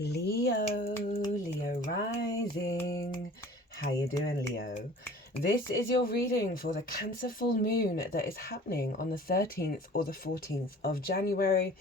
Leo rising. How you doing, Leo? This is your reading for the Cancer full moon that is happening on the 13th or the 14th of January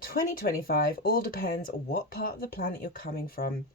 2025. All depends what part of the planet you're coming from.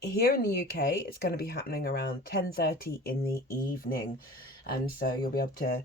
Here in the UK, it's going to be happening around 10:30 in the evening, and so you'll be able to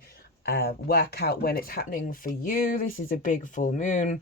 work out when it's happening for you. This is a big full moon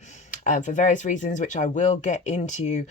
for various reasons, which I will get into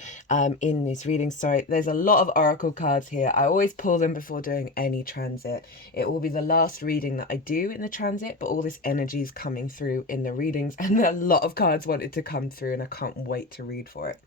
in this reading. Sorry, there's a lot of oracle cards here. I always pull them before doing any transit. It will be the last reading that I do in the transit, but all this energy is coming through in the readings, and a lot of cards wanted to come through, and I can't wait to read for it.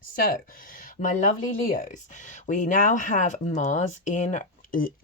So, my lovely Leos, we now have Mars in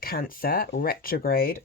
Cancer retrograde.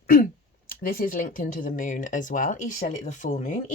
This is linked into the moon as well. The full moon.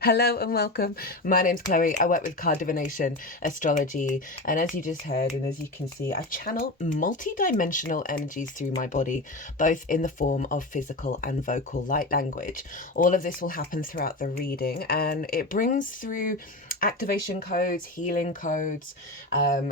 Hello and welcome. My name's Chloe. I work with card divination, astrology, and as you just heard and as you can see, I channel multi-dimensional energies through my body, both in the form of physical and vocal light language. All of this will happen throughout the reading, and it brings through activation codes, healing codes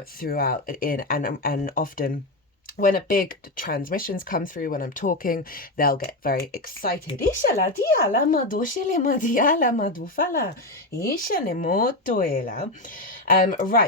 throughout and often when a big transmissions come through, when I'm talking, they'll get very excited. Right,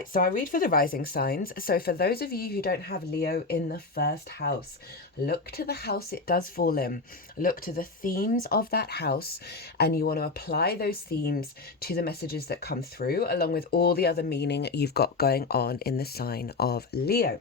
so I read for the rising signs. So for those of you who don't have Leo in the first house, look to the house it does fall in. Look to the themes of that house, and you want to apply those themes to the messages that come through, along with all the other meaning you've got going on in the sign of Leo.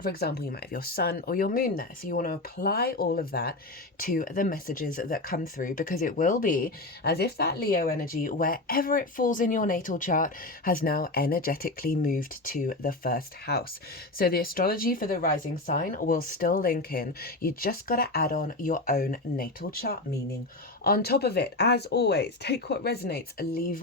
For example, you might have your sun or your moon there. So you want to apply all of that to the messages that come through, because it will be as if that Leo energy, wherever it falls in your natal chart, has now energetically moved to the first house. So the astrology for the rising sign will still link in. You just got to add on your own natal chart meaning on top of it. As always, take what resonates, leave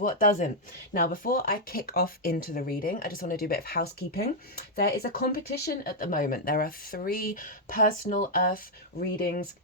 what doesn't. Now, before I kick off into the reading, I just want to do a bit of housekeeping. There is a competition at the moment. There are 3 personal earth readings,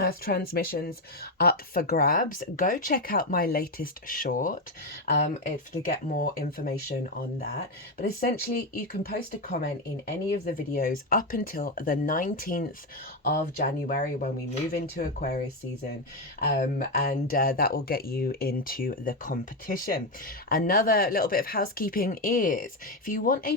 earth transmissions up for grabs. Go check out my latest short if to get more information on that. But essentially, you can post a comment in any of the videos up until the 19th of January when we move into Aquarius season, and that will get you into the competition. Another little bit of housekeeping is, if you want a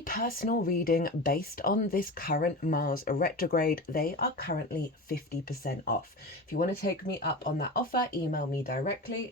personal reading based on this current Mars retrograde, they are currently 50% off. If you want to take me up on that offer, email me directly.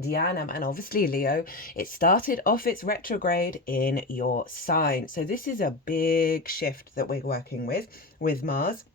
Diana, and obviously Leo, it started off its retrograde in your sign. So this is a big shift that we're working with Mars.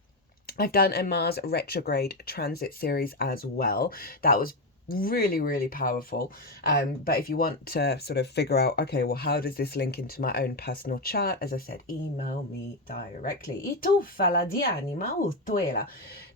I've done a Mars retrograde transit series as well. That was really powerful, but if you want to sort of figure out, okay, well, how does this link into my own personal chart, as I said, email me directly.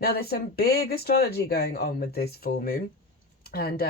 Now, there's some big astrology going on with this full moon. And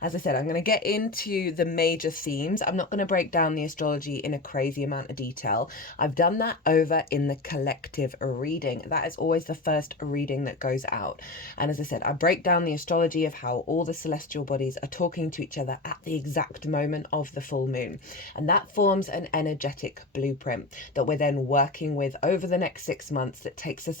as I said, I'm going to get into the major themes. I'm not going to break down the astrology in a crazy amount of detail. I've done that over in the collective reading. That is always the first reading that goes out. And as I said, I break down the astrology of how all the celestial bodies are talking to each other at the exact moment of the full moon. And that forms an energetic blueprint that we're then working with over the next 6 months that takes us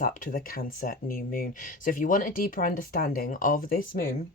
up to the Cancer new moon. So if you want a deeper understanding of this moon,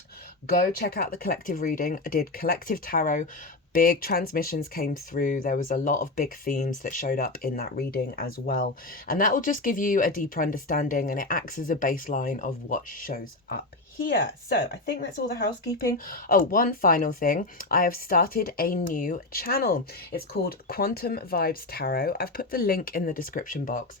go check out the collective reading. I did collective tarot. Big transmissions came through. There was a lot of big themes that showed up in that reading as well. And that will just give you a deeper understanding, and it acts as a baseline of what shows up here. So I think that's all the housekeeping. Oh, one final thing. I have started a new channel. It's called Quantum Vibes Tarot. I've put the link in the description box,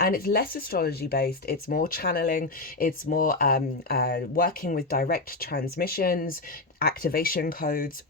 and it's less astrology based. It's more channeling. It's more working with direct transmissions, activation codes.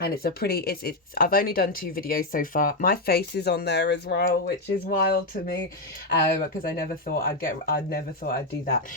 And it's a pretty, it's I've only done 2 videos so far. My face is on there as well, which is wild to me, because I never thought I'd do that.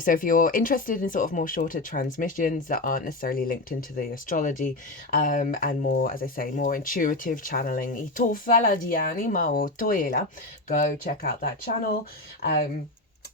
So if you're interested in sort of more shorter transmissions that aren't necessarily linked into the astrology, and more, as I say, more intuitive channeling, go check out that channel.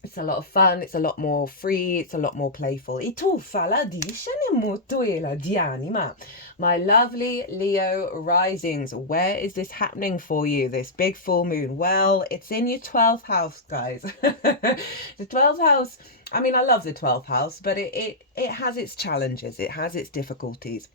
It's a lot of fun, it's a lot more free, it's a lot more playful. E tu fa la discene molto e la di anima. My lovely Leo risings, where is this happening for you, this big full moon? Well, it's in your 12th house, guys. The 12th house, I mean, I love the 12th house, but it has its challenges, it has its difficulties.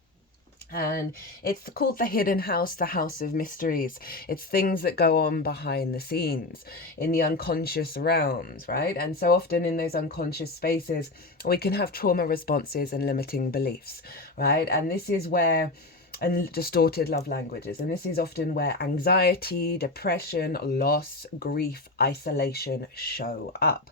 And it's called the hidden house, the house of mysteries. It's things that go on behind the scenes in the unconscious realms, right? And so often in those unconscious spaces, we can have trauma responses and limiting beliefs, right? And this is where, and distorted love languages. And this is often where anxiety, depression, loss, grief, isolation show up.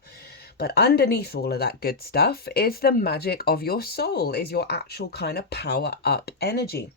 But underneath all of that good stuff is the magic of your soul, is your actual kind of power up energy.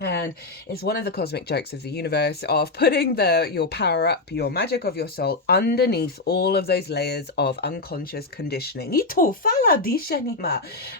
And it's one of the cosmic jokes of the universe of putting your power up, your magic of your soul underneath all of those layers of unconscious conditioning.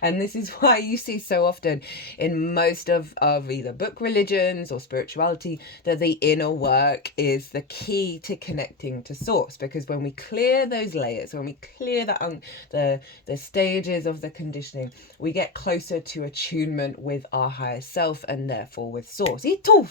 And this is why you see so often in most of either book religions or spirituality that the inner work is the key to connecting to source. Because when we clear those layers, when we clear the stages of the conditioning, we get closer to attunement with our higher self and therefore with source. It's a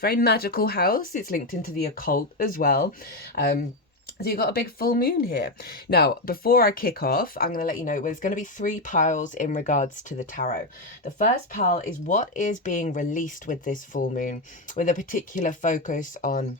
very magical house. It's linked into the occult as well. So you've got a big full moon here. Now, before I kick off, I'm going to let you know there's going to be 3 piles in regards to the tarot. The first pile is what is being released with this full moon, with a particular focus on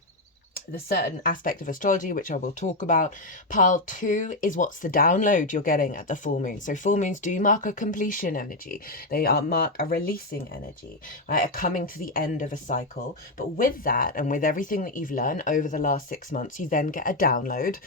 the certain aspect of astrology, which I will talk about. Pile 2 is what's the download you're getting at the full moon. So full moons do mark a completion energy. They mark a releasing energy, right? A coming to the end of a cycle. But with that, and with everything that you've learned over the last 6 months, you then get a download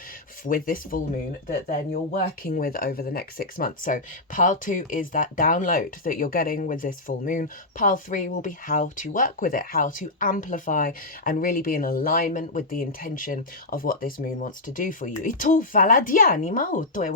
with this full moon that then you're working with over the next 6 months. So pile 2 is that download that you're getting with this full moon. Pile 3 will be how to work with it, how to amplify and really be in alignment with the intention of what this moon wants to do for you. We'll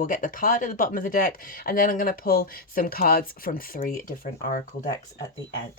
get the card at the bottom of the deck, and then I'm going to pull some cards from 3 different oracle decks at the end.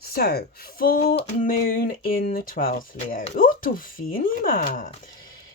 So, full moon in the 12th, Leo.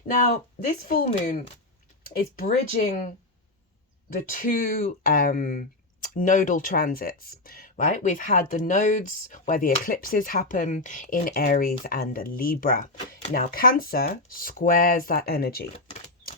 Now, this full moon is bridging the 2 nodal transits, right? We've had the nodes where the eclipses happen in Aries and Libra. Now, Cancer squares that energy.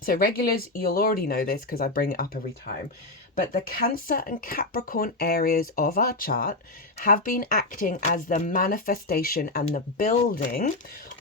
So regulars, you'll already know this because I bring it up every time. But the Cancer and Capricorn areas of our chart have been acting as the manifestation and the building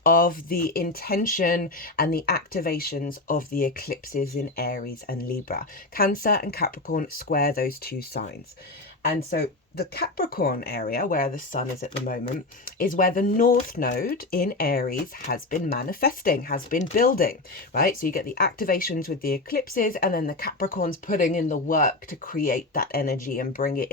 of the intention and the activations of the eclipses in Aries and Libra. Cancer and Capricorn square those 2 signs. And so the Capricorn area, where the sun is at the moment, is where the North Node in Aries has been manifesting, has been building, right? So you get the activations with the eclipses, and then the Capricorn's putting in the work to create that energy and bring it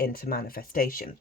into manifestation.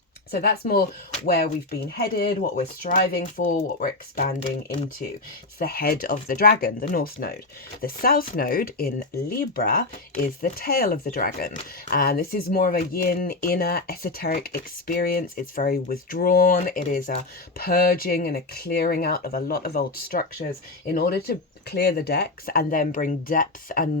So that's more where we've been headed, what we're striving for, what we're expanding into. It's the head of the dragon, the North Node. The South Node in Libra is the tail of the dragon. And this is more of a yin, inner, esoteric experience. It's very withdrawn. It is a purging and a clearing out of a lot of old structures in order to clear the decks and then bring depth and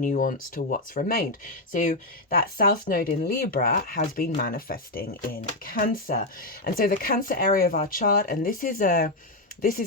nuance to what's remained. So that South Node in Libra has been manifesting in Cancer. And so the Cancer area of our chart, and this is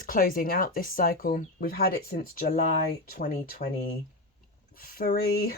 closing out this cycle. We've had it since July 2023.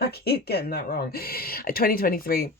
I keep getting that wrong. 2023,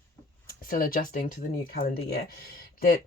still adjusting to the new calendar year. That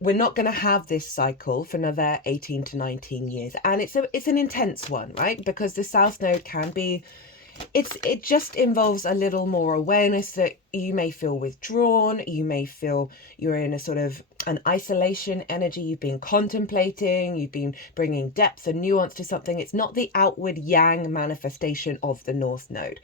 we're not going to have this cycle for another 18 to 19 years. And it's an intense one, right? Because the South Node can be, it just involves a little more awareness that you may feel withdrawn. You may feel you're in a sort of an isolation energy. You've been contemplating, you've been bringing depth and nuance to something. It's not the outward yang manifestation of the North Node.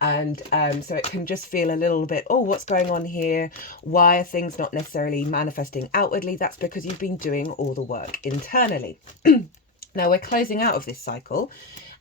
And so it can just feel a little bit, oh, what's going on here? Why are things not necessarily manifesting outwardly? That's because you've been doing all the work internally. Now we're closing out of this cycle.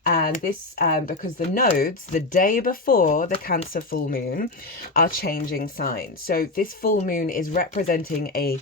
And this, because the nodes, the day before the Cancer full moon, are changing signs. So this full moon is representing a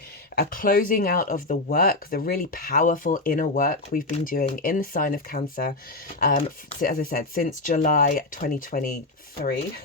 closing out of the work, the really powerful inner work we've been doing in the sign of Cancer, as I said, since July 2023.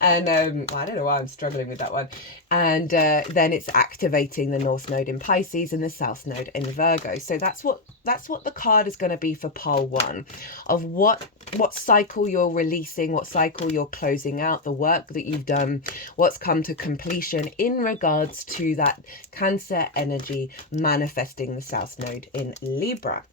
And well, I don't know why I'm struggling with that one. And then it's activating the North Node in Pisces and the South Node in Virgo. So that's what the card is going to be for pole 1, of what cycle you're releasing, what cycle you're closing out, the work that you've done, what's come to completion in regards to that Cancer energy manifesting the South Node in Libra.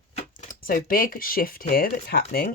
So big shift here that's happening.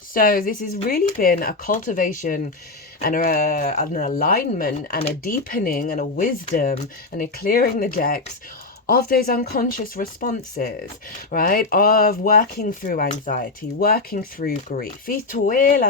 So this has really been a cultivation and an alignment and a deepening and a wisdom and a clearing the decks of those unconscious responses, right? Of working through anxiety, working through grief. Figuring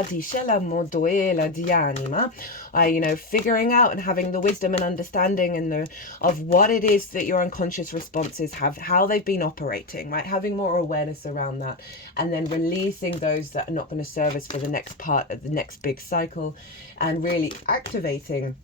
out and having the wisdom and understanding of what it is that your unconscious responses have, how they've been operating, right? Having more awareness around that, and then releasing those that are not going to serve us for the next part of the next big cycle, and really activating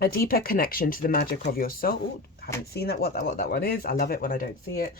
a deeper connection to the magic of your soul. Haven't seen what that one is. I love it when I don't see it.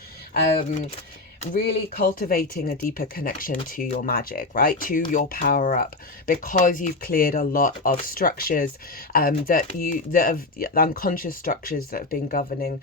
Really cultivating a deeper connection to your magic, right? To your power up, because you've cleared a lot of structures unconscious structures that have been governing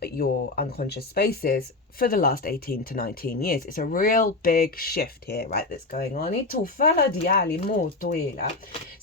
your unconscious spaces for the last 18 to 19 years. It's a real big shift here, right, that's going on. So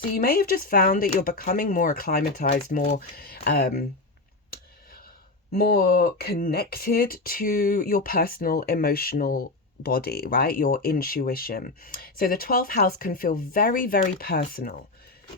you may have just found that you're becoming more acclimatized, more connected to your personal emotional body, right? Your intuition. So the 12th house can feel very, very personal,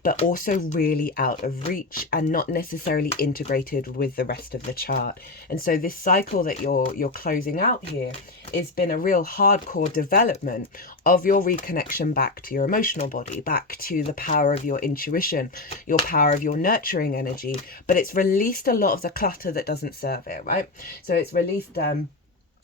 but also really out of reach and not necessarily integrated with the rest of the chart. And so this cycle that you're closing out here has been a real hardcore development of your reconnection back to your emotional body, back to the power of your intuition, your power of your nurturing energy. But it's released a lot of the clutter that doesn't serve it, right? So it's released how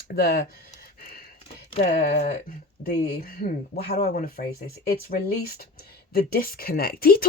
do I want to phrase this? It's released the disconnect. It's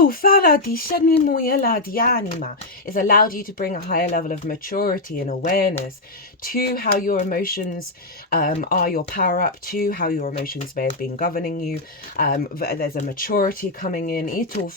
allowed you to bring a higher level of maturity and awareness to how your emotions are your power up, to how your emotions may have been governing you. There's a maturity coming in. You're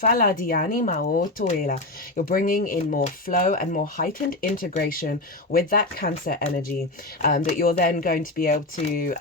bringing in more flow and more heightened integration with that Cancer energy, that you're then going to be able to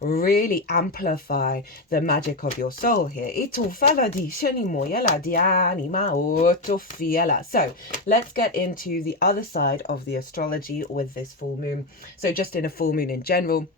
really amplify the magic of your soul here. So let's get into the other side of the astrology with this full moon. So just in a full moon in general,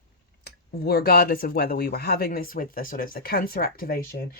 regardless of whether we were having this with the sort of the Cancer activation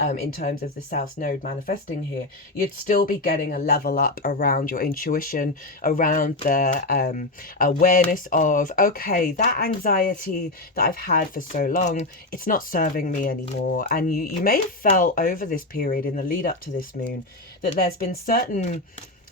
in terms of the South Node manifesting here, you'd still be getting a level up around your intuition, around the awareness of, okay, that anxiety that I've had for so long, it's not serving me anymore. And you may have felt over this period in the lead up to this moon that there's been certain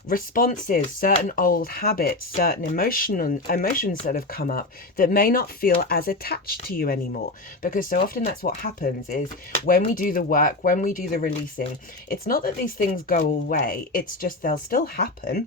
responses, certain old habits, certain emotions that have come up that may not feel as attached to you anymore, because so often that's what happens is when we do the work, when we do the releasing, it's not that these things go away, it's just they'll still happen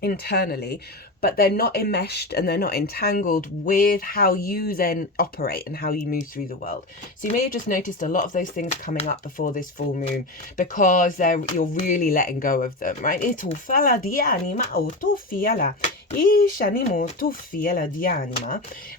internally, but they're not enmeshed and they're not entangled with how you then operate and how you move through the world. So you may have just noticed a lot of those things coming up before this full moon because you're really letting go of them, right? And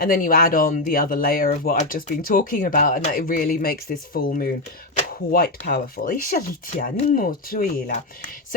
then you add on the other layer of what I've just been talking about, and that it really makes this full moon quite powerful. So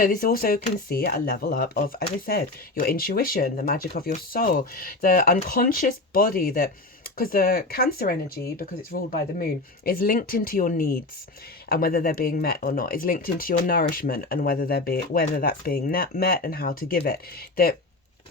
this also can see a level up of, as I said, your intuition, the magic of your soul, the unconscious body, that because the Cancer energy, because it's ruled by the moon, is linked into your needs and whether they're being met or not, is linked into your nourishment and whether that's being met and how to give it. That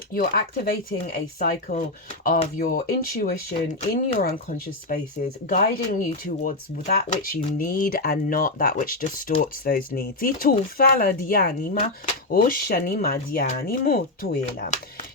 you're activating a cycle of your intuition in your unconscious spaces, guiding you towards that which you need and not that which distorts those needs.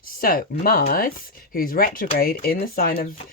So Mars, who's retrograde in the sign of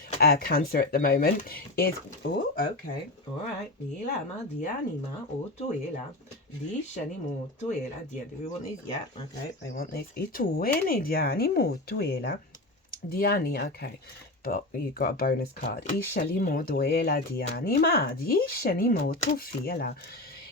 Cancer at the moment, is okay, all right. Do we want these? Yeah, okay. They want these. Diani, okay. But you got a bonus card.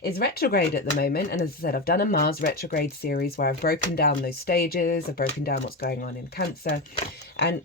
Is retrograde at the moment, and as I said, I've done a Mars retrograde series where I've broken down those stages, I've broken down what's going on in Cancer, and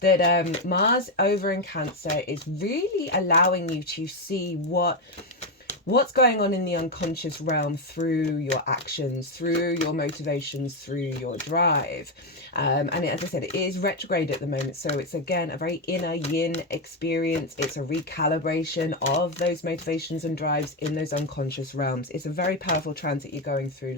that Mars over in Cancer is really allowing you to see what's going on in the unconscious realm through your actions, through your motivations, through your drive. And as I said, it is retrograde at the moment. So it's, again, a very inner yin experience. It's a recalibration of those motivations and drives in those unconscious realms. It's a very powerful transit you're going through,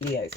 Leos.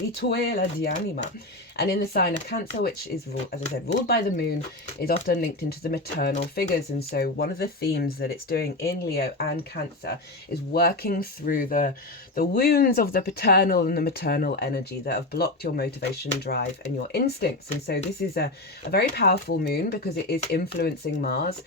And in the sign of Cancer, which is, as I said, ruled by the moon, is often linked into the maternal figures. And so one of the themes that it's doing in Leo and Cancer is working through the wounds of the paternal and the maternal energy that have blocked your motivation, drive, and your instincts. And so this is a very powerful moon because it is influencing Mars,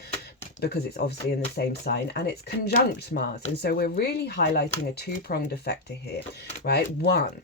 because it's obviously in the same sign, and it's conjunct Mars. And so we're really highlighting a two-pronged effect here, right? One,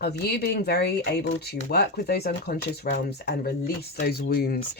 of you being very able to work with those unconscious realms and release those wounds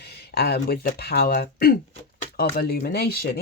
with the power of illumination,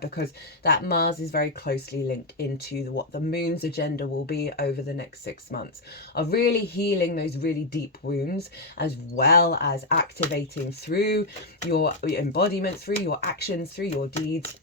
because that Mars is very closely linked into what the moon's agenda will be over the next 6 months, of really healing those really deep wounds, as well as activating through your embodiment, through your actions, through your deeds,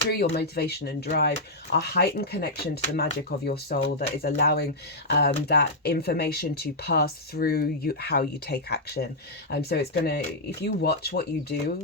through your motivation and drive, a heightened connection to the magic of your soul that is allowing that information to pass through you, how you take action. So it's going to, if you watch what you do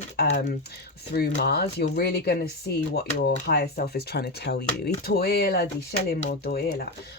through Mars, you're really going to see what your higher self is trying to tell you.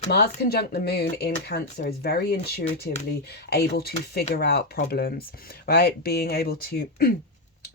Mars conjunct the moon in Cancer is very intuitively able to figure out problems, right? Being able to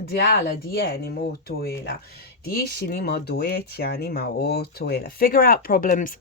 figure out problems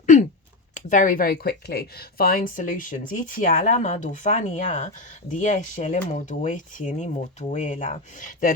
very, very quickly, find solutions that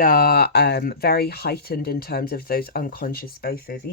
are very heightened in terms of those unconscious spaces.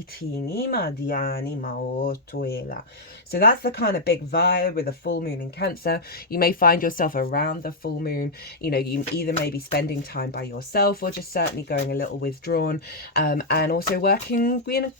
So that's the kind of big vibe with a full moon in Cancer. You may find yourself around the full moon, you either may be spending time by yourself or just certainly going a little withdrawn, and also working in a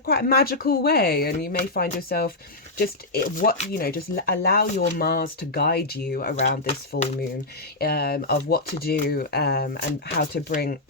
quite a magical way. And you may find yourself just allow your Mars to guide you around this full moon, of what to do and how to bring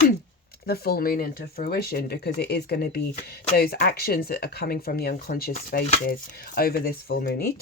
the full moon into fruition, because it is going to be those actions that are coming from the unconscious spaces over this full moon that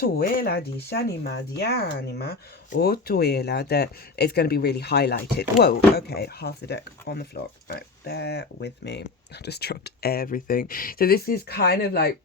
is going to be really highlighted. Whoa, okay, half the deck on the floor. Right, bear with me. I just dropped everything. So this is kind of like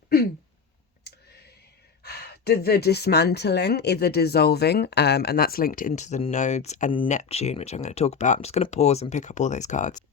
the dismantling, the dissolving, and that's linked into the nodes and Neptune, which I'm going to talk about. I'm just going to pause and pick up all those cards.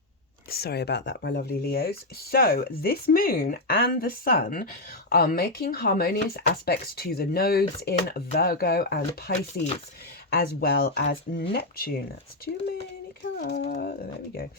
Sorry about that, my lovely Leos. So this moon and the sun are making harmonious aspects to the nodes in Virgo and Pisces, as well as Neptune. That's too many cards. There we go.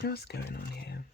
What's going on here?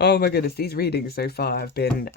Oh my goodness, these readings so far have been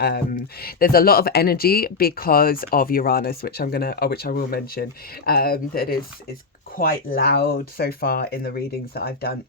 there's a lot of energy because of Uranus, which I will mention, that is quite loud so far in the readings that I've done.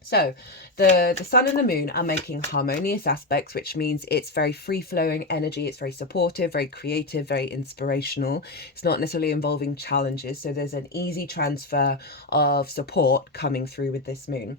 So the sun and the moon are making harmonious aspects, which means it's very free-flowing energy. It's very supportive, very creative, very inspirational. It's not necessarily involving challenges, so there's an easy transfer of support coming through with this moon.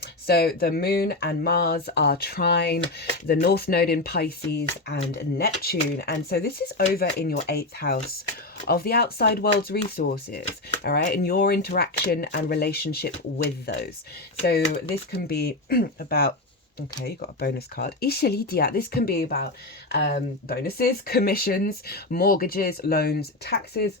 So the moon and Mars are trine the North Node in Pisces and Neptune. And so this is over in your 8th house of the outside world's resources, all right, and your interaction and relationship with those. So this can be about, okay, you got a bonus card. This can be about bonuses, commissions, mortgages, loans, taxes,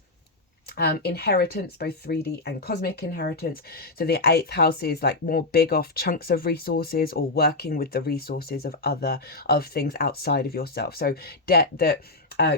inheritance, both 3D and cosmic inheritance. So the 8th house is like more big off chunks of resources or working with the resources of things outside of yourself. So debt that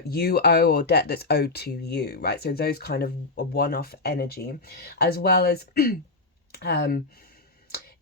you owe or debt that's owed to you, right? So those kind of one-off energy, as well as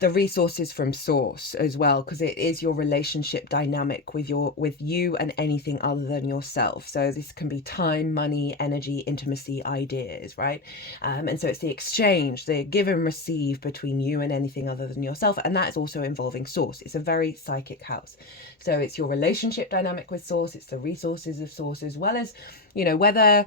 the resources from source as well, because it is your relationship dynamic with you and anything other than yourself. So this can be time, money, energy, intimacy, ideas, right? And so it's the exchange, the give and receive between you and anything other than yourself, and that is also involving source. It's a very psychic house. So it's your relationship dynamic with source, it's the resources of source, as well as, you know, whether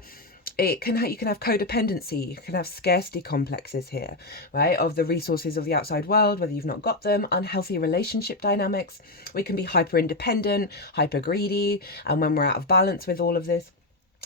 you can have codependency, you can have scarcity complexes here, right, of the resources of the outside world, whether you've not got them, unhealthy relationship dynamics. We can be hyper independent, hyper greedy, and when we're out of balance with all of this.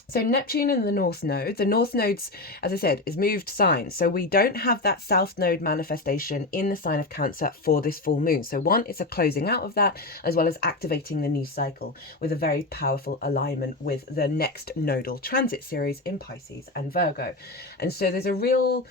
So Neptune and the North Node's, as I said, is moved signs. So we don't have that South Node manifestation in the sign of Cancer for this full moon. So one, it's a closing out of that, as well as activating the new cycle with a very powerful alignment with the next nodal transit series in Pisces and Virgo. And so there's a real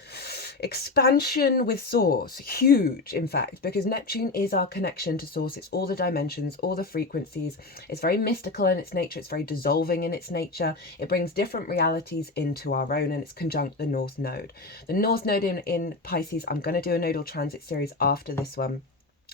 expansion with source, huge, in fact, because Neptune is our connection to source. It's all the dimensions, all the frequencies. It's very mystical in its nature. It's very dissolving in its nature. It brings different realities into our own, and it's conjunct the North Node. The North Node in Pisces, I'm going to do a nodal transit series after this one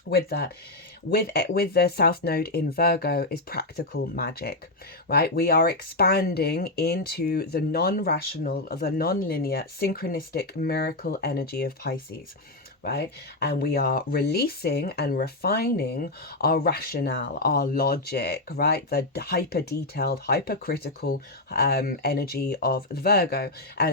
with that. With the South Node in Virgo is practical magic, right? We are expanding into the non-rational, the non-linear, synchronistic miracle energy of Pisces, right? And we are releasing and refining our rationale, our logic, right? The hyper detailed, hypercritical energy of Virgo, and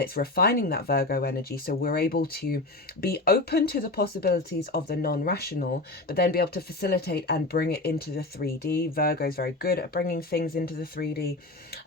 it's refining that Virgo energy so we're able to be open to the possibilities of the non-rational, but then be able to facilitate and bring it into the 3D. Virgo is very good at bringing things into the 3D,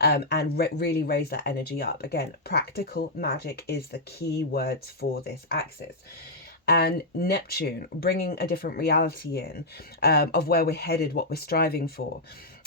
and really raise that energy up. Again, practical magic is the key words for this axis. And Neptune bringing a different reality in, of where we're headed, what we're striving for.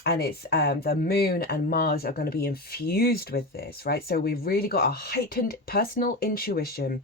And it's the moon and Mars are going to be infused with this, right? So we've really got a heightened personal intuition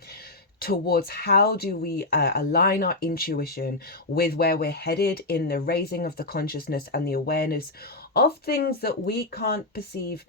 towards how do we align our intuition with where we're headed in the raising of the consciousness and the awareness of things that we can't perceive,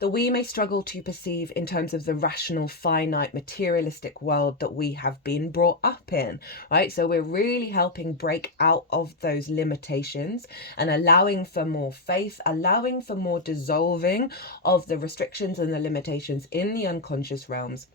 that we may struggle to perceive in terms of the rational, finite, materialistic world that we have been brought up in, right? So we're really helping break out of those limitations and allowing for more faith, allowing for more dissolving of the restrictions and the limitations in the unconscious realms,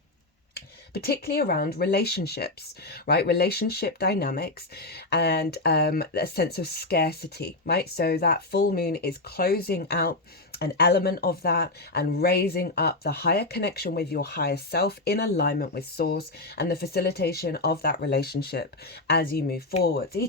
particularly around relationships, right? Relationship dynamics and a sense of scarcity, right? So that full moon is closing out an element of that and raising up the higher connection with your higher self in alignment with source and the facilitation of that relationship as you move forward. And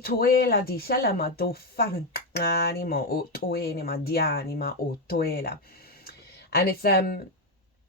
it's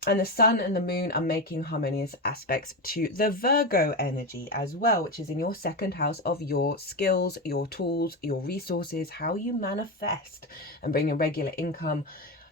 and the sun and the moon are making harmonious aspects to the Virgo energy as well, which is in your 2nd house of your skills, your tools, your resources, how you manifest and bring a regular income,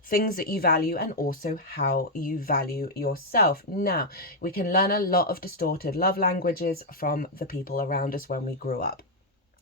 things that you value, and also how you value yourself. Now, we can learn a lot of distorted love languages from the people around us when we grew up.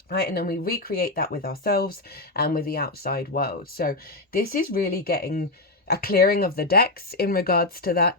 Right, and then we recreate that with ourselves and with the outside world. So this is really getting a clearing of the decks in regards to that,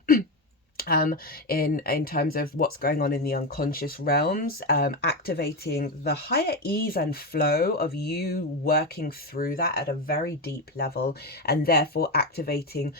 in terms of what's going on in the unconscious realms, activating the higher ease and flow of you working through that at a very deep level, and therefore activating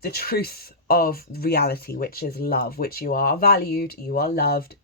the truth of reality, which is love, which you are valued, you are loved,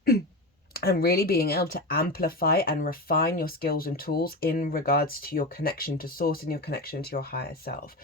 and really being able to amplify and refine your skills and tools in regards to your connection to source and your connection to your higher self.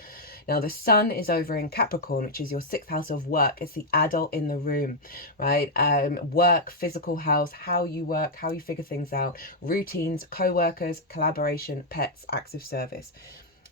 Now, the sun is over in Capricorn, which is your 6th house of work. It's the adult in the room, right? Work, physical health, how you work, how you figure things out, routines, co-workers, collaboration, pets, acts of service.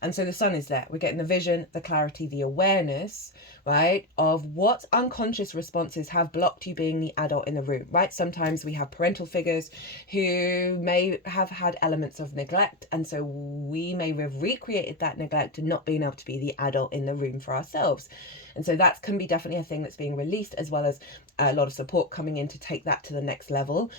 And so the sun is there. We're getting the vision, the clarity, the awareness, right, of what unconscious responses have blocked you being the adult in the room, right? Sometimes we have parental figures who may have had elements of neglect. And so we may have recreated that neglect to not being able to be the adult in the room for ourselves. And so that can be definitely a thing that's being released, as well as a lot of support coming in to take that to the next level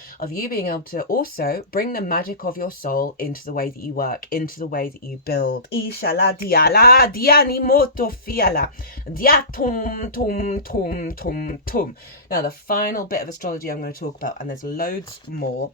of you being able to also bring the magic of your soul into the way that you work, into the way that you build. Ishala diala diani moto fiala dia tum tum tum tum tum. Now, the final bit of astrology I'm going to talk about, and there's loads more,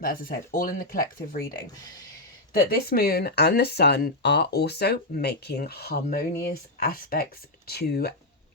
but as I said, all in the collective reading, that this moon and the sun are also making harmonious aspects to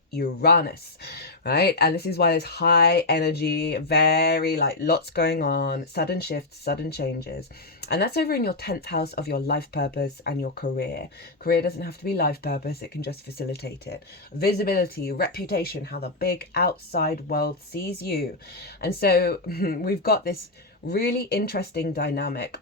Uranus, right? And this is why there's high energy, very like lots going on, sudden shifts, sudden changes. And that's over in your 10th house of your life purpose and your career. Career doesn't have to be life purpose, it can just facilitate it. Visibility, reputation, how the big outside world sees you. And so we've got this really interesting dynamic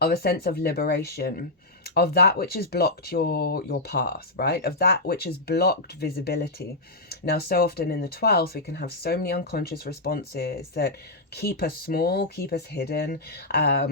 of a sense of liberation, of that which has blocked your path, right? Of that which has blocked visibility. Now, so often in the 12th, we can have so many unconscious responses that keep us small, keep us hidden,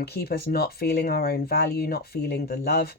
keep us not feeling our own value, not feeling the love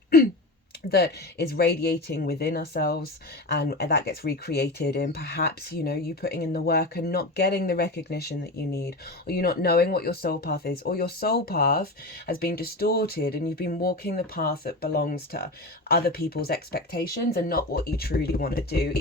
that is radiating within ourselves, and that gets recreated in perhaps, you know, you putting in the work and not getting the recognition that you need, or you not knowing what your soul path is, or your soul path has been distorted and you've been walking the path that belongs to other people's expectations and not what you truly want to do.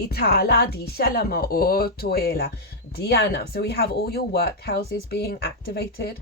Diana. So we have all your work houses being activated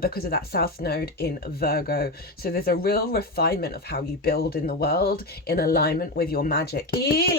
because of that south node in Virgo. So there's a real refinement of how you build in the world in alignment with your magic. Right,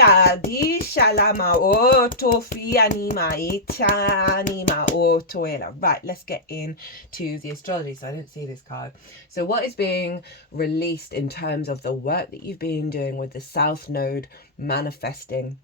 let's get into the astrology. So I didn't see this card. So what is being released in terms of the work that you've been doing with the south node manifesting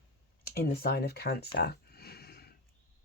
in the sign of Cancer?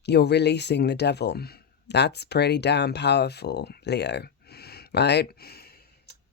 You're releasing the devil. That's pretty damn powerful, Leo, right?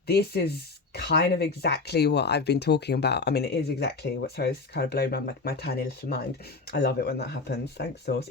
This is kind of exactly what I've been talking about. I mean, it is exactly what, so it's kind of blown my tiny little mind. I love it when that happens. Thanks, Source.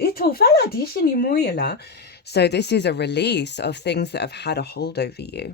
So this is a release of things that have had a hold over you,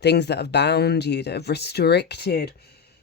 things that have bound you, that have restricted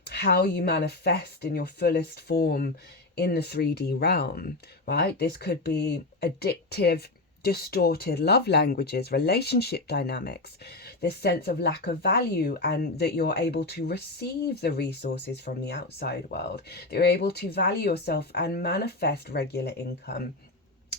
how you manifest in your fullest form in the 3D realm, right? This could be addictive, distorted love languages, relationship dynamics, this sense of lack of value, and that you're able to receive the resources from the outside world, that you're able to value yourself and manifest regular income.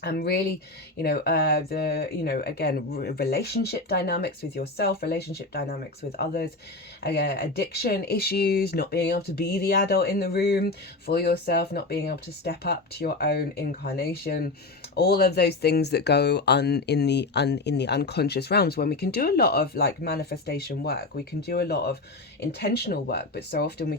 And really, again, relationship dynamics with yourself, relationship dynamics with others, addiction issues, not being able to be the adult in the room for yourself, not being able to step up to your own incarnation. All of those things that go on in the unconscious realms, when we can do a lot of like manifestation work, we can do a lot of intentional work, but so often we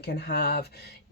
can have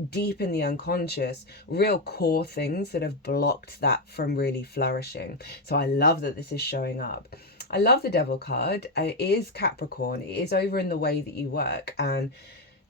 deep in the unconscious real core things that have blocked that from really flourishing. So I love that this is showing up. I love the Devil card. It is Capricorn. It is over in the way that you work, and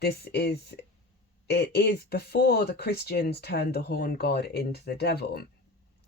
it is before the Christians turned the horn god into the devil.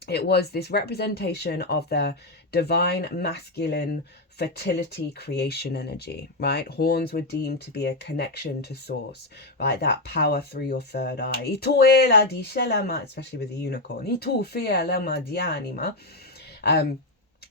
It was this representation of the divine masculine fertility creation energy, right? Horns were deemed to be a connection to source, right? That power through your third eye. Especially with the unicorn.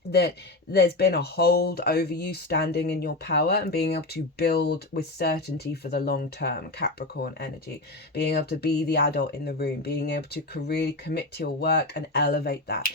That there's been a hold over you standing in your power and being able to build with certainty for the long term. Capricorn energy, being able to be the adult in the room, being able to really commit to your work and elevate that.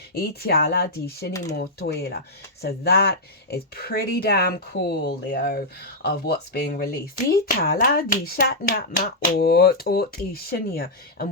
So that is pretty damn cool, Leo, of what's being released. And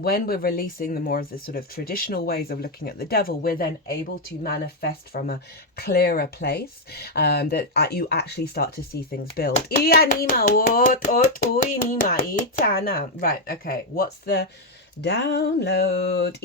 when we're releasing the more of the sort of traditional ways of looking at the devil, we're then able to manifest from a clearer place, that you actually start to see things build. Right, okay, what's the download?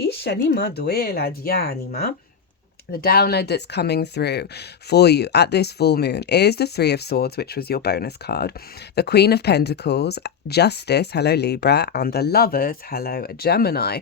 The download that's coming through for you at this full moon is the Three of Swords, which was your bonus card, the Queen of Pentacles, Justice, hello Libra, and the Lovers, hello Gemini.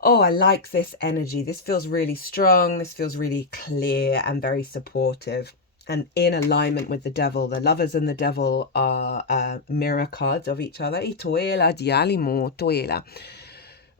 Oh, I like this energy. This feels really strong. This feels really clear and very supportive and in alignment with the Devil. The Lovers and the Devil are mirror cards of each other.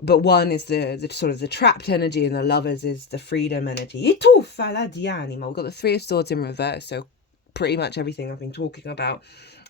But one is the sort of the trapped energy, and the Lovers is the freedom energy. We've got the Three of Swords in reverse, so pretty much everything I've been talking about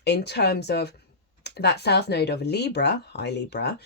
in terms of that South Node of Libra, High Libra,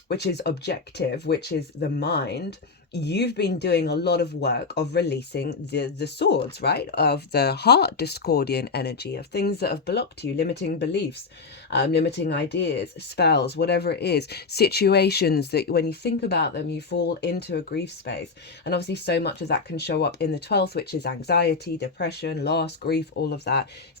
which is objective, which is the mind. You've been doing a lot of work of releasing the swords, right? Of the heart discordian energy, of things that have blocked you, limiting beliefs, limiting ideas, spells, whatever it is, situations that when you think about them, you fall into a grief space. And obviously so much of that can show up in the 12th, which is anxiety, depression, loss, grief, all of that. It's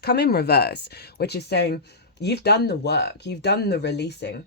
come in reverse, which is saying you've done the work, you've done the releasing.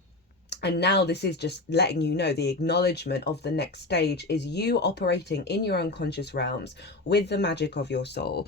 And now this is just letting you know the acknowledgement of the next stage is you operating in your unconscious realms with the magic of your soul,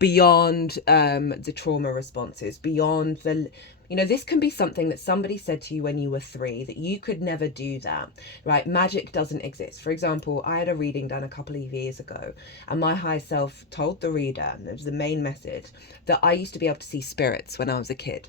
beyond the trauma responses, beyond the, you know, this can be something that somebody said to you when you were 3, that you could never do that, right? Magic doesn't exist. For example, I had a reading done a couple of years ago, and my higher self told the reader, and it was the main message, that I used to be able to see spirits when I was a kid.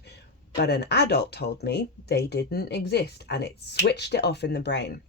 But an adult told me they didn't exist, and it switched it off in the brain,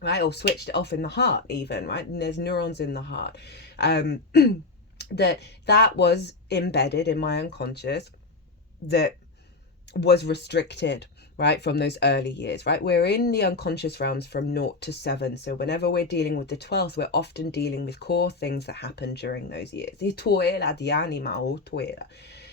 right? Or switched it off in the heart even, right? And there's neurons in the heart. That was embedded in my unconscious, that was restricted, right, from those early years, right? We're in the unconscious realms from 0 to 7. So whenever we're dealing with the 12th, we're often dealing with core things that happened during those years.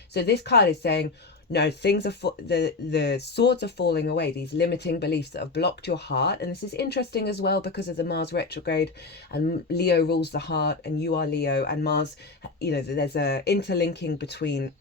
So this card is saying, no, things are the swords are falling away, these limiting beliefs that have blocked your heart. And this is interesting as well because of the Mars retrograde, and Leo rules the heart, and you are Leo, and Mars, you know, there's a interlinking between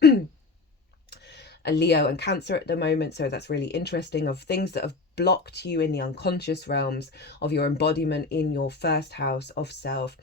a Leo and Cancer at the moment. So that's really interesting, of things that have blocked you in the unconscious realms of your embodiment in your first house of self.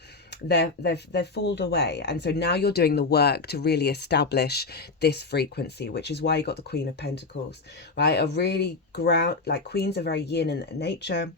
They've fallen away, and so now you're doing the work to really establish this frequency, which is why you got the Queen of Pentacles, right? A really ground, like queens are very yin in nature.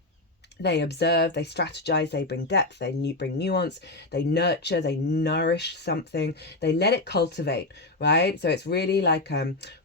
They observe, they strategize, they bring depth, they bring nuance, they nurture, they nourish something, they let it cultivate, right? So it's really like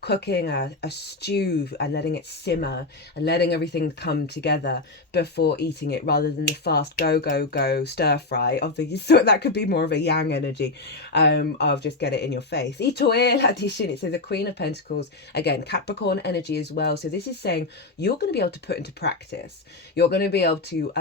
cooking a stew and letting it simmer and letting everything come together before eating it, rather than the fast go stir fry of the, so that could be more of a yang energy of just get it in your face. It says the Queen of Pentacles, again, Capricorn energy as well. So this is saying you're going to be able to put into practice, you're going to be able to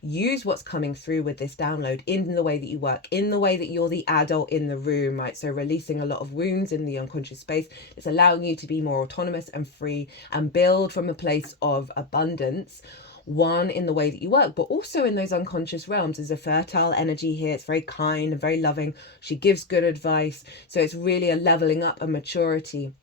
use what's coming through with this download in the way that you work, in the way that you're the adult in the room, right? So releasing a lot of wounds in the unconscious space. It's allowing you to be more autonomous and free and build from a place of abundance. One, in the way that you work, but also in those unconscious realms. There's a fertile energy here. It's very kind and very loving. She gives good advice. So it's really a leveling up, a maturity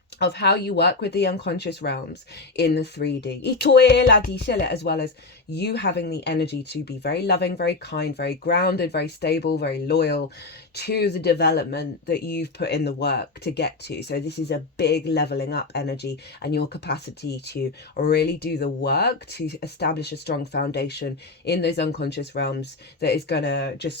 of how you work with the unconscious realms in the 3D, as well as you having the energy to be very loving, very kind, very grounded, very stable, very loyal to the development that you've put in the work to get to. So this is a big leveling up energy, and your capacity to really do the work to establish a strong foundation in those unconscious realms that is gonna just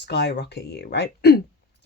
skyrocket you, right?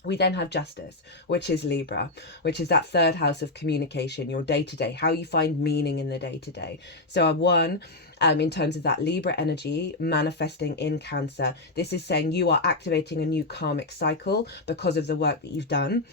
We then have Justice, which is Libra, which is that third house of communication, your day-to-day, how you find meaning in the day-to-day. So one, in terms of that Libra energy manifesting in Cancer, this is saying you are activating a new karmic cycle because of the work that you've done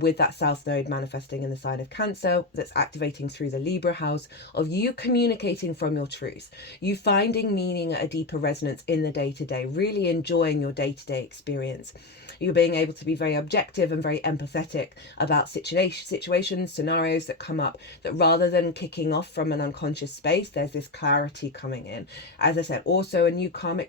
with that South Node manifesting in the sign of Cancer, that's activating through the Libra house, of you communicating from your truth, you finding meaning at a deeper resonance in the day-to-day, really enjoying your day-to-day experience. You're being able to be very objective and very empathetic about situations, scenarios that come up, that rather than kicking off from an unconscious space, there's this clarity coming in. As I said, also a new karmic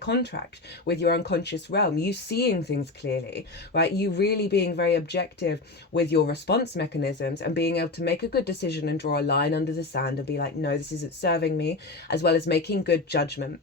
contract with your unconscious realm, you seeing things clearly, right? You really being very objective with your response mechanisms and being able to make a good decision and draw a line under the sand and be like, no, this isn't serving me, as well as making good judgment.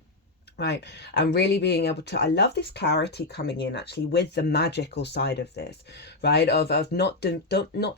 Right, and really being able to, I love this clarity coming in actually with the magical side of this, right, of not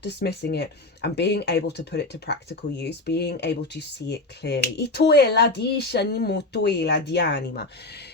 dismissing it and being able to put it to practical use, being able to see it clearly.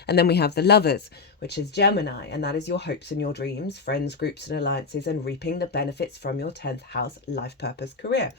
And then we have the Lovers, which is Gemini, and that is your hopes and your dreams, friends, groups and alliances, and reaping the benefits from your 10th house, life purpose, career.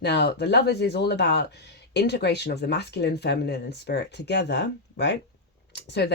Now the Lovers is all about integration of the masculine, feminine and spirit together, right? So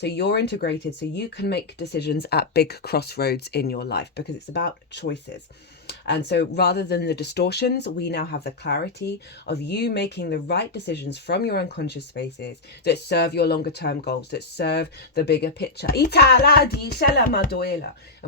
you're integrated, so you can make decisions at big crossroads in your life, because it's about choices. And so rather than the distortions, we now have the clarity of you making the right decisions from your unconscious spaces that serve your longer term goals, that serve the bigger picture. If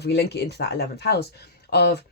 we link it into that 11th house of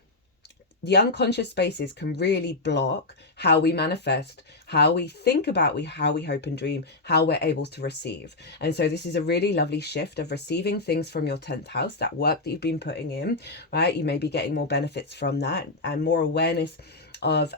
the unconscious spaces, can really block how we manifest, how we think about how we hope and dream, how we're able to receive. And so this is a really lovely shift of receiving things from your 10th house, that work that you've been putting in, right? You may be getting more benefits from that and more awareness of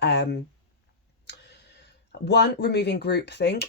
removing groupthink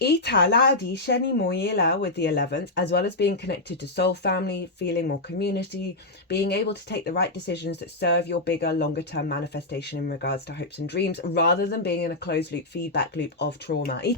with the 11th, as well as being connected to soul family, feeling more community, being able to take the right decisions that serve your bigger, longer term manifestation in regards to hopes and dreams, rather than being in a closed loop, feedback loop of trauma. And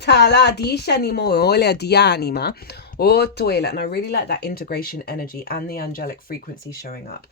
I really like that integration energy and the angelic frequency showing up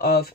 of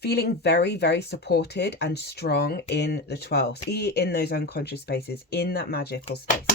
feeling very, very supported and strong in the 12th, in those unconscious spaces, in that magical space.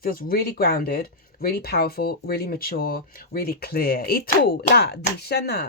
Feels really grounded, really powerful, really mature, really clear.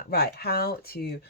Right, how to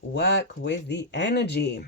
work with the energy.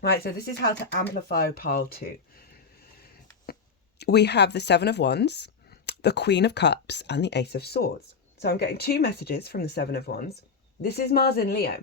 Right, so this is how to amplify pile 2. We have the 7 of Wands, the Queen of Cups, and the Ace of Swords. So I'm getting 2 messages from the 7 of Wands. This is Mars in Leo,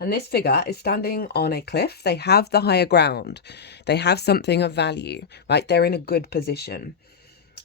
and this figure is standing on a cliff. They have the higher ground. They have something of value, right? They're in a good position.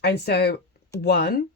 And so, I'm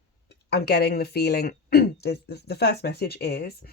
getting the feeling, the first message is,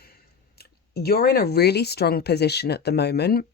you're in a really strong position at the moment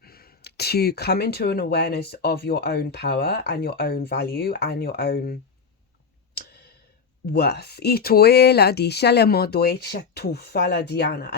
to come into an awareness of your own power and your own value and your own worth. And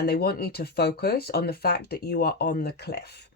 they want you to focus on the fact that you are on the cliff.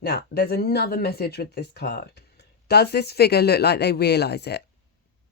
Now, there's another message with this card. Does this figure look like they realize it?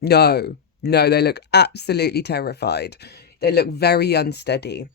No, they look absolutely terrified. They look very unsteady.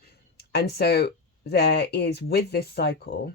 And so there is, with this cycle,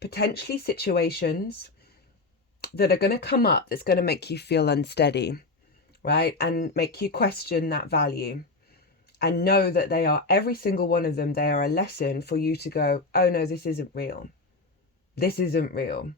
potentially situations that are going to come up that's going to make you feel unsteady, right? And make you question that value, and know that they are, every single one of them, they are a lesson for you to go, oh no, this isn't real. This isn't real.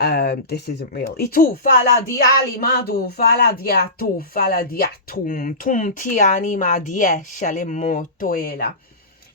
This isn't real. That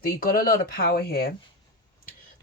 you've got a lot of power here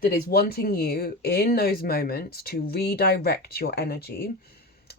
that is wanting you in those moments to redirect your energy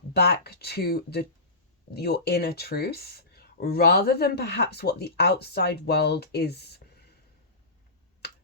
back to your inner truth, rather than perhaps what the outside world is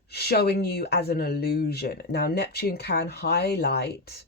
showing you as an illusion. Now, Neptune can highlight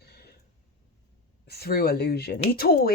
through illusion. Because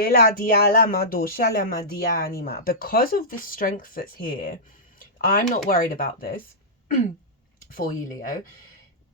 of the strength that's here, I'm not worried about this for you, Leo,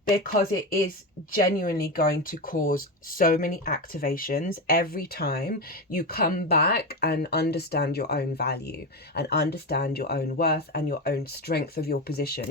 because it is genuinely going to cause so many activations every time you come back and understand your own value and understand your own worth and your own strength of your position.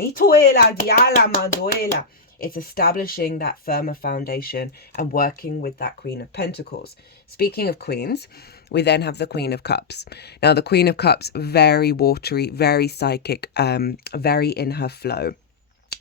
It's establishing that firmer foundation and working with that Queen of Pentacles. Speaking of queens, we then have the Queen of Cups. Now, the Queen of Cups, very watery, very psychic, very in her flow.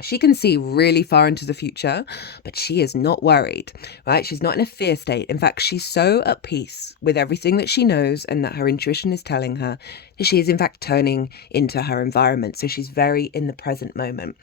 She can see really far into the future, but she is not worried, right? She's not in a fear state. In fact, she's so at peace with everything that she knows and that her intuition is telling her that she is, in fact, turning into her environment. So she's very in the present moment,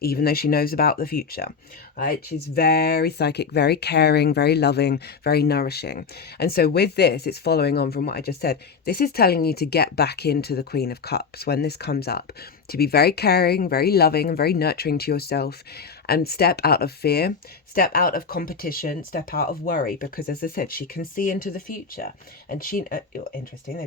even though she knows about the future, right? She's very psychic, very caring, very loving, very nourishing. And so with this, it's following on from what I just said. This is telling you to get back into the Queen of Cups when this comes up, to be very caring, very loving, and very nurturing to yourself, and step out of fear, step out of competition, step out of worry, because as I said, she can see into the future. And she, interesting, they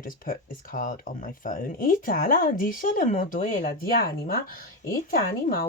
just put this card on my phone. Itala dice le moduela di anima, it anima,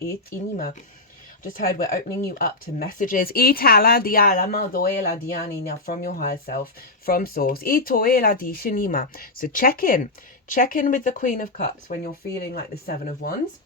it inima. Just heard we're opening you up to messages. Itala di alama doela di anina, from your higher self, from source. Itoela di shinima. So check in with the Queen of Cups when you're feeling like the Seven of Wands.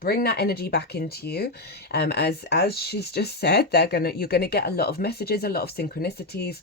Bring that energy back into you. As she's just said, you're gonna get a lot of messages, a lot of synchronicities.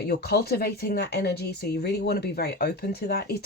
You're cultivating that energy, so you really want to be very open to that. But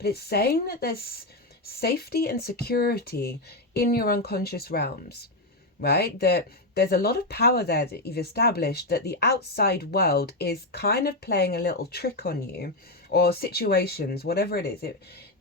it's saying that there's safety and security in your unconscious realms, right? That there's a lot of power there that you've established, that the outside world is kind of playing a little trick on you, or situations, whatever it is,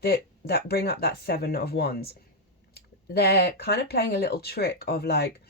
that bring up that Seven of Wands. They're kind of playing a little trick of like,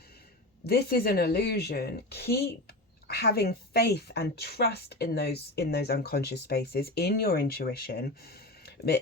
this is an illusion. Keep having faith and trust in those unconscious spaces, in your intuition.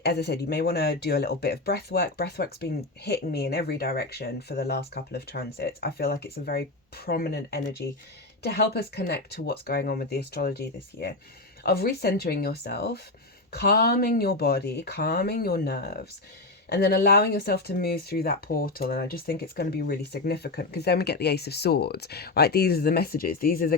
As I said, you may want to do a little bit of breath work. Breath work's been hitting me in every direction for the last couple of transits. I feel like it's a very prominent energy to help us connect to what's going on with the astrology this year, of recentering yourself, calming your body, calming your nerves, and then allowing yourself to move through that portal. And I just think it's going to be really significant, because then we get the Ace of Swords, right? These are the messages. These are the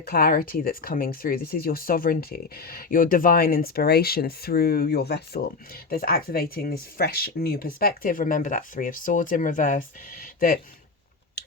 clarity that's coming through. This is your sovereignty, your divine inspiration through your vessel that's activating this fresh new perspective. Remember that Three of Swords in reverse, that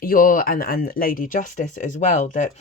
and Lady Justice as well, that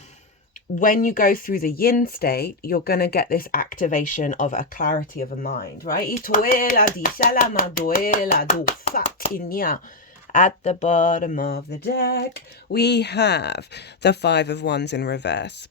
when you go through the yin state, you're going to get this activation of a clarity of a mind, right? At the bottom of the deck, we have the Five of Wands in reverse.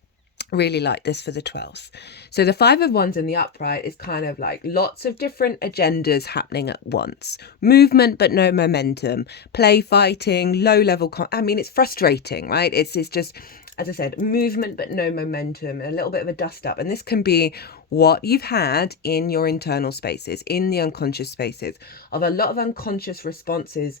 Really like this for the 12th. So the Five of Wands in the upright is kind of like lots of different agendas happening at once. Movement, but no momentum. Play fighting, low level. It's frustrating, right? It's just, as I said, movement, but no momentum, a little bit of a dust up. And this can be what you've had in your internal spaces, in the unconscious spaces, of a lot of unconscious responses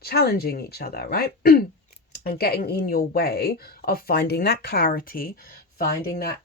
challenging each other, right? And getting in your way of finding that clarity, finding that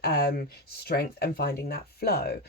strength, and finding that flow.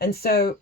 And so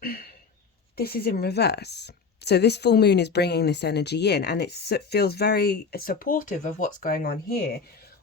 this is in reverse. So this full moon is bringing this energy in, and it feels very supportive of what's going on here,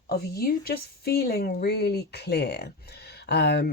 of you just feeling really clear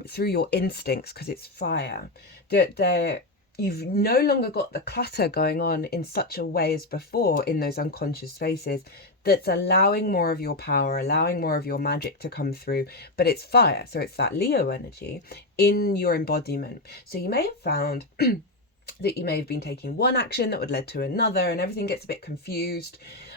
through your instincts, because it's fire, that you've no longer got the clutter going on in such a way as before in those unconscious spaces, that's allowing more of your power, allowing more of your magic to come through. But it's fire, so it's that Leo energy in your embodiment. So you may have found that you may have been taking one action that would lead to another, and everything gets a bit confused.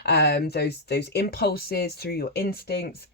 Those impulses through your instincts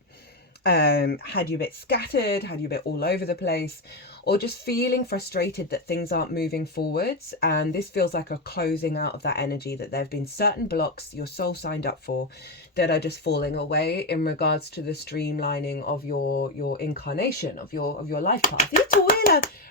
had you a bit scattered, had you a bit all over the place, or just feeling frustrated that things aren't moving forwards. And this feels like a closing out of that energy, that there have been certain blocks your soul signed up for that are just falling away in regards to the streamlining of your incarnation, of your life path.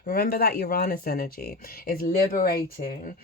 Remember that Uranus energy is liberating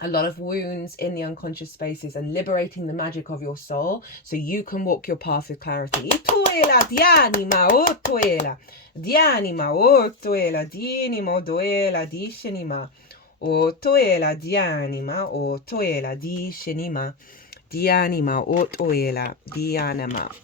a lot of wounds in the unconscious spaces and liberating the magic of your soul, so you can walk your path with clarity.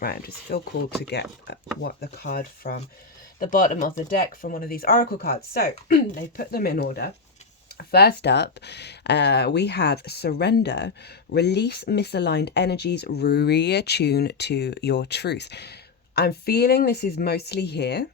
Right, I just feel called to get what the card from the bottom of the deck from one of these oracle cards. So they put them in order. First up, we have surrender, release misaligned energies, reattune to your truth. I'm feeling this is mostly here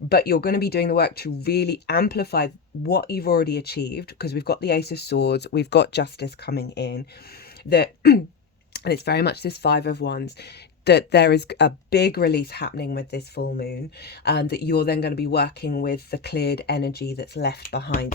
but you're going to be doing the work to really amplify what you've already achieved, because we've got the Ace of Swords, we've got Justice coming in, that and it's very much this Five of Wands, that there is a big release happening with this full moon, that you're then going to be working with the cleared energy that's left behind.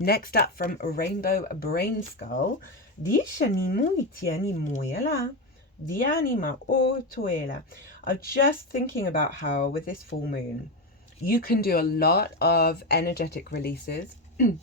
Next up from Rainbow Brainskull. I'm just thinking about how with this full moon, you can do a lot of energetic releases. You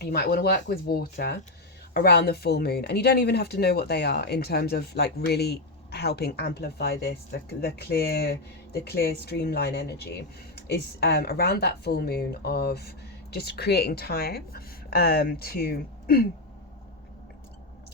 might want to work with water around the full moon, and you don't even have to know what they are in terms of like really helping amplify this. The clear streamline energy is around that full moon of just creating time to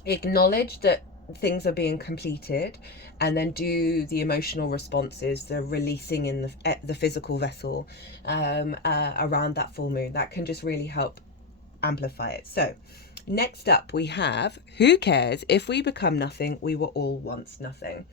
acknowledge that things are being completed, and then do the emotional responses, the releasing in the physical vessel around that full moon. That can just really help amplify it. So next up we have, who cares if we become nothing, we were all once nothing.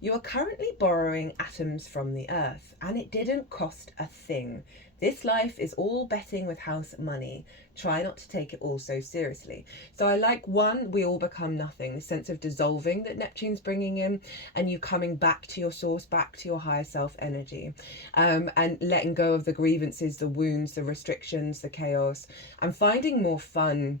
You are currently borrowing atoms from the earth, and it didn't cost a thing. This life is all betting with house money. Try not to take it all so seriously. So I like, one, we all become nothing, the sense of dissolving that Neptune's bringing in, and you coming back to your source, back to your higher self energy, and letting go of the grievances, the wounds, the restrictions, the chaos, and finding more fun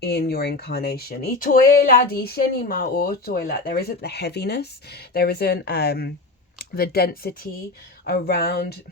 in your incarnation. There isn't the heaviness, there isn't the density around,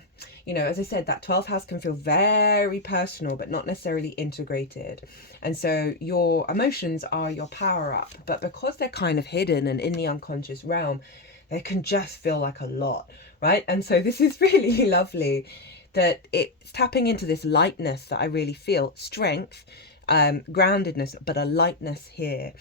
you know, as I said, that 12th house can feel very personal but not necessarily integrated, and so your emotions are your power up, but because they're kind of hidden and in the unconscious realm, they can just feel like a lot, right? And so this is really lovely that it's tapping into this lightness that I really feel, strength, groundedness, but a lightness here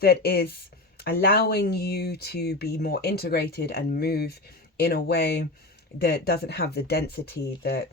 that is allowing you to be more integrated and move in a way that doesn't have the density that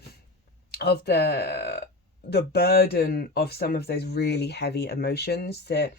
of the burden of some of those really heavy emotions that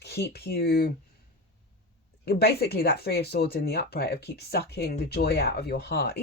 keep you, basically that Three of Swords in the upright, of keep sucking the joy out of your heart.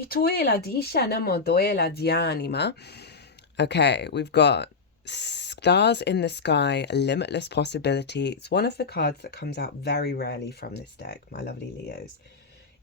Okay, we've got Stars in the Sky, Limitless Possibility. It's one of the cards that comes out very rarely from this deck, my lovely Leos.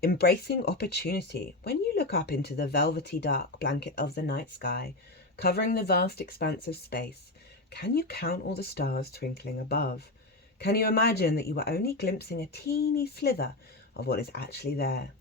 Embracing opportunity. When you look up into the velvety dark blanket of the night sky, covering the vast expanse of space, can you count all the stars twinkling above? Can you imagine that you were only glimpsing a teeny slither of what is actually there?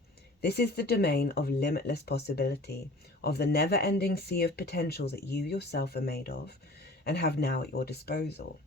This is the domain of limitless possibility, of the never-ending sea of potential that you yourself are made of and have now at your disposal.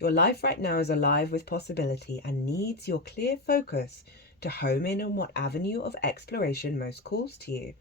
Your life right now is alive with possibility and needs your clear focus to home in on what avenue of exploration most calls to you.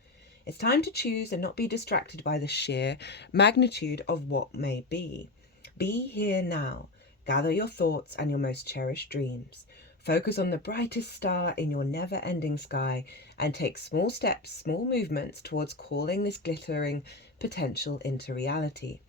It's time to choose and not be distracted by the sheer magnitude of what may be. Be here now. Gather your thoughts and your most cherished dreams. Focus on the brightest star in your never-ending sky and take small steps, small movements towards calling this glittering potential into reality.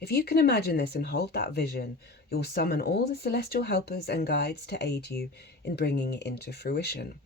If you can imagine this and hold that vision, you'll summon all the celestial helpers and guides to aid you in bringing it into fruition.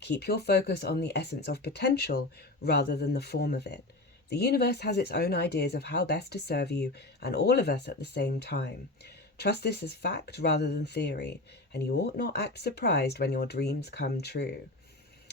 Keep your focus on the essence of potential rather than the form of it. The universe has its own ideas of how best to serve you and all of us at the same time. Trust this as fact rather than theory, and you ought not act surprised when your dreams come true,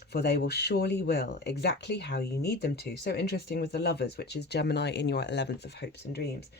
for they will surely will, exactly how you need them to. So interesting with the Lovers, which is Gemini in your 11th of hopes and dreams.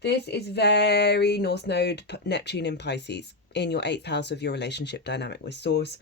This is very North Node Neptune in Pisces, in your 8th house of your relationship dynamic with Source,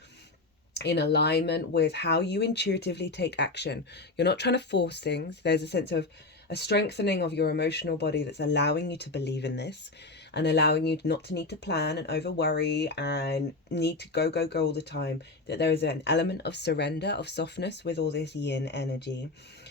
in alignment with how you intuitively take action. You're not trying to force things. There's a sense of a strengthening of your emotional body that's allowing you to believe in this and allowing you not to need to plan and over worry and need to go all the time. That there is an element of surrender, of softness with all this yin energy.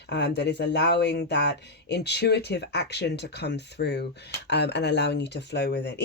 That is allowing that intuitive action to come through and allowing you to flow with it.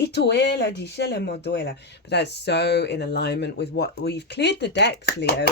But that's so in alignment with what we've cleared the decks, Leo.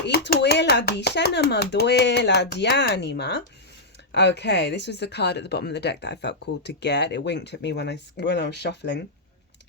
Okay, this was the card at the bottom of the deck that I felt called to get. It winked at me when I was shuffling.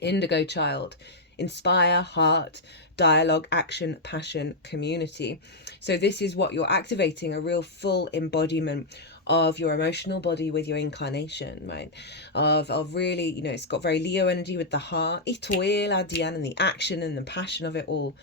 Indigo Child. inspire, heart, dialogue, action, passion, community. So this is what you're activating, a real full embodiment of your emotional body with your incarnation, right? Of really, you know, it's got very Leo energy with the heart, and the action and the passion of it all,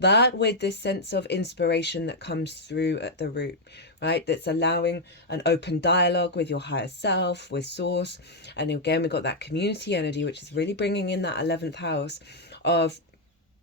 but with this sense of inspiration that comes through at the root, right? That's allowing an open dialogue with your higher self, with source. And again, we've got that community energy, which is really bringing in that 11th house of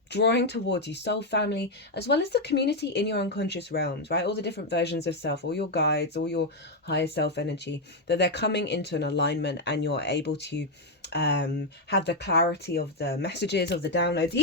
drawing towards you soul family, as well as the community in your unconscious realms, right? All the different versions of self, all your guides, all your higher self energy, that they're coming into an alignment, and you're able to have the clarity of the messages, of the downloads,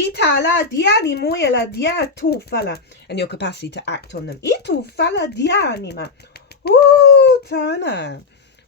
and your capacity to act on them.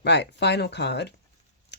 Right, final card,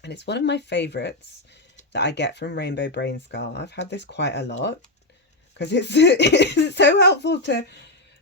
and it's one of my favorites that I get from Rainbow Brainskull. I've had this quite a lot because it's so helpful to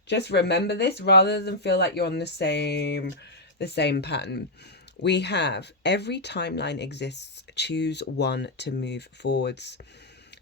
just remember this rather than feel like you're on the same pattern. We have every timeline exists. Choose one to move forwards.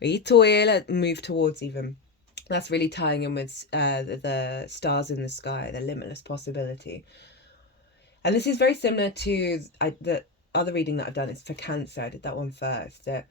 Move towards even. That's really tying in with the stars in the sky, the limitless possibility. And this is very similar to the other reading that I've done. It's for Cancer. I did that one first. That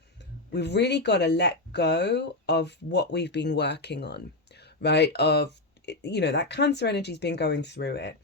we've really got to let go of what we've been working on, right? Of, you know, that Cancer energy's been going through it.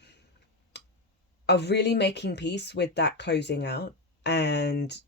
Of really making peace with that closing out, and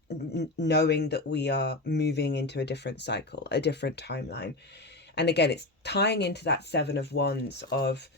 knowing that we are moving into a different cycle, a different timeline. And again, it's tying into that 7 of Wands of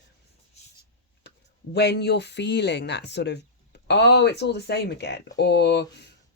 when you're feeling that sort of, oh, it's all the same again, or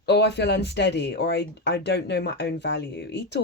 oh, I feel unsteady, or I don't know my own value. It's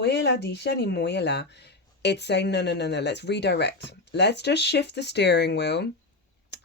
saying, no, let's redirect. Let's just shift the steering wheel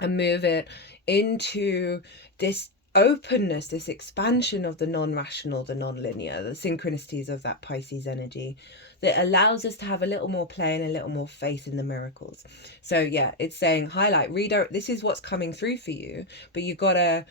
and move it into this openness, this expansion of the non-rational, the non-linear, the synchronicities of that Pisces energy that allows us to have a little more play and a little more faith in the miracles. So yeah, it's saying highlight, redirect. This is what's coming through for you, but you've got to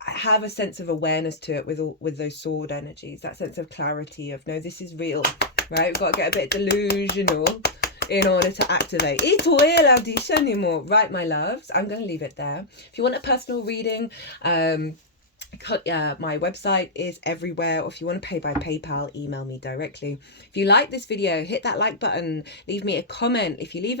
have a sense of awareness to it with those sword energies, that sense of clarity of, no, this is real, right? We've got to get a bit delusional in order to activate. Right, my loves, I'm going to leave it there. If you want a personal reading, my website is everywhere, or if you want to pay by PayPal, email me directly. If you like this video, hit that like button, leave me a comment. If you leave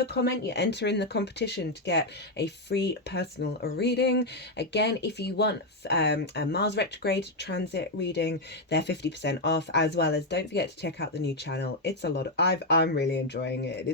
a comment, you enter in the competition to get a free personal reading. Again, if you want a Mars retrograde transit reading, they're 50% off, as well as don't forget to check out the new channel. It's a lot of, I'm really enjoying it.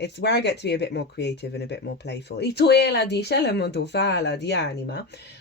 It's where I get to be a bit more creative and a bit more playful.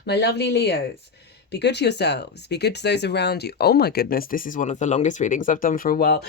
My lovely Leos, be good to yourselves. Be good to those around you. Oh my goodness, this is one of the longest readings I've done for a while.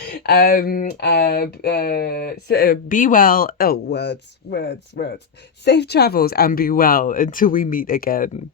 Be well. Oh, words. Safe travels and be well until we meet again.